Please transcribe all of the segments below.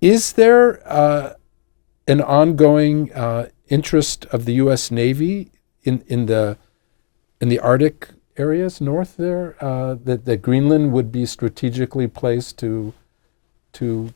Is there an ongoing interest of the U.S. Navy in the Arctic areas north there, that Greenland would be strategically placed to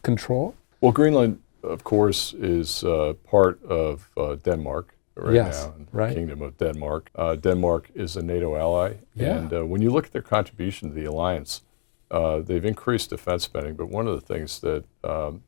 control? Well, Greenland, of course, is part of Denmark right Yes, now, right. the Kingdom of Denmark. Denmark is a NATO ally, Yeah. and when you look at their contribution to the alliance, they've increased defense spending, but one of the things that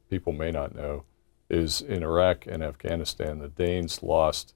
people may not know is in Iraq and Afghanistan, the Danes lost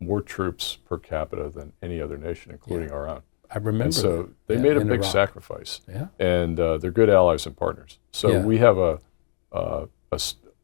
more troops per capita than any other nation, including our own. I remember. And so that. they Yeah, made a in big Iraq. sacrifice, Yeah. and they're good allies and partners. So Yeah. we have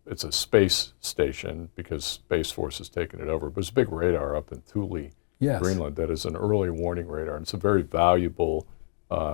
it's a space station because Space Force has taken it over, but it's a big radar up in Thule, Yes. Greenland, that is an early warning radar, and it's a very valuable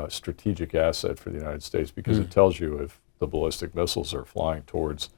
strategic asset for the United States because it tells you if the ballistic missiles are flying towards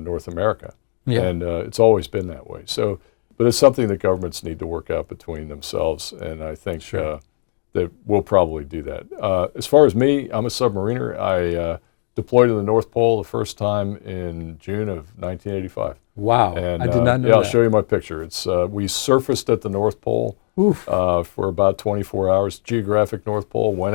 North America. Yeah. And it's always been that way. So, but it's something that governments need to work out between themselves, and I think that we'll probably do that. As far as me, I'm a submariner. I deployed to the North Pole the first time in June of 1985. Wow, And, I did not know yeah, I'll that. show you my picture. It's we surfaced at the North Pole for about 24 hours. Geographic North Pole. Went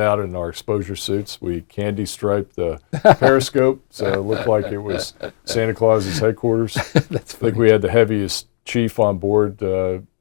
out in our exposure suits. We candy striped the periscope, so it looked like it was Santa Claus's headquarters. That's I think we had the heaviest chief on board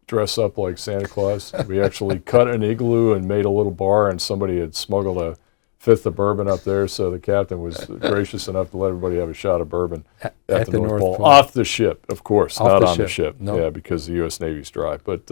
dress up like Santa Claus. We actually cut an igloo and made a little bar, and somebody had smuggled a fifth of bourbon up there, so the captain was gracious enough to let everybody have a shot of bourbon at the North Pole. Off the ship, of course, Off not the on ship. the ship. No. Yeah, because the U.S. Navy's dry. But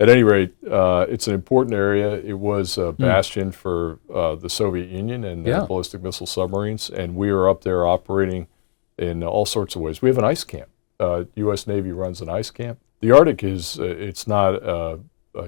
at any rate, it's an important area. It was a bastion for the Soviet Union and ballistic missile submarines, and we are up there operating in all sorts of ways. We have an ice camp. U.S. Navy runs an ice camp. The Arctic is, it's not a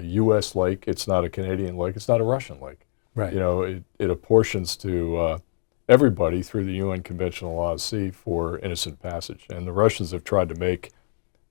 U.S. lake, it's not a Canadian lake, it's not a Russian lake. Right. You know, it apportions to everybody through the UN Conventional Law of the Sea for innocent passage. And the Russians have tried to make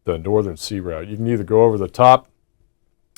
the Northern Sea route. You can either go over the top,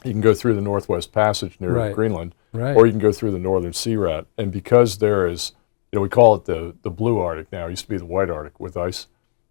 you can go through the Northwest Passage near Greenland, or you can go through the Northern Sea route. And because there is, you know, we call it the Blue Arctic now. It used to be the White Arctic with ice.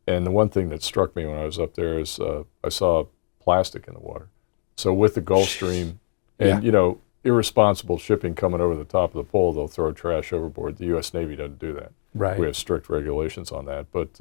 And the one thing that struck me when I was up there is I saw plastic in the water. So with the Gulf Stream and, you know, irresponsible shipping coming over the top of the pole, they'll throw trash overboard. The U.S. Navy doesn't do that. Right. We have strict regulations on that, but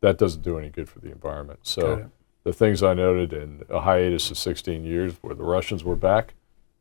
that doesn't do any good for the environment. So the things I noted in a hiatus of 16 years where the Russians were back,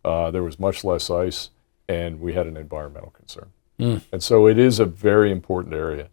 there was much less ice, and we had an environmental concern. And so it is a very important area.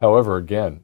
However, again,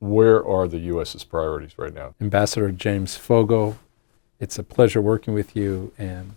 where are the U.S.'s priorities right now? Ambassador James Foggo, it's a pleasure working with you, and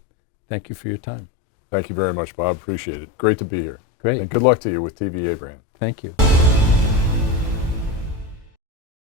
thank you for your time. Thank you very much, Bob. Appreciate it. Great to be here. Great. And good luck to you with TvAbraham. Thank you.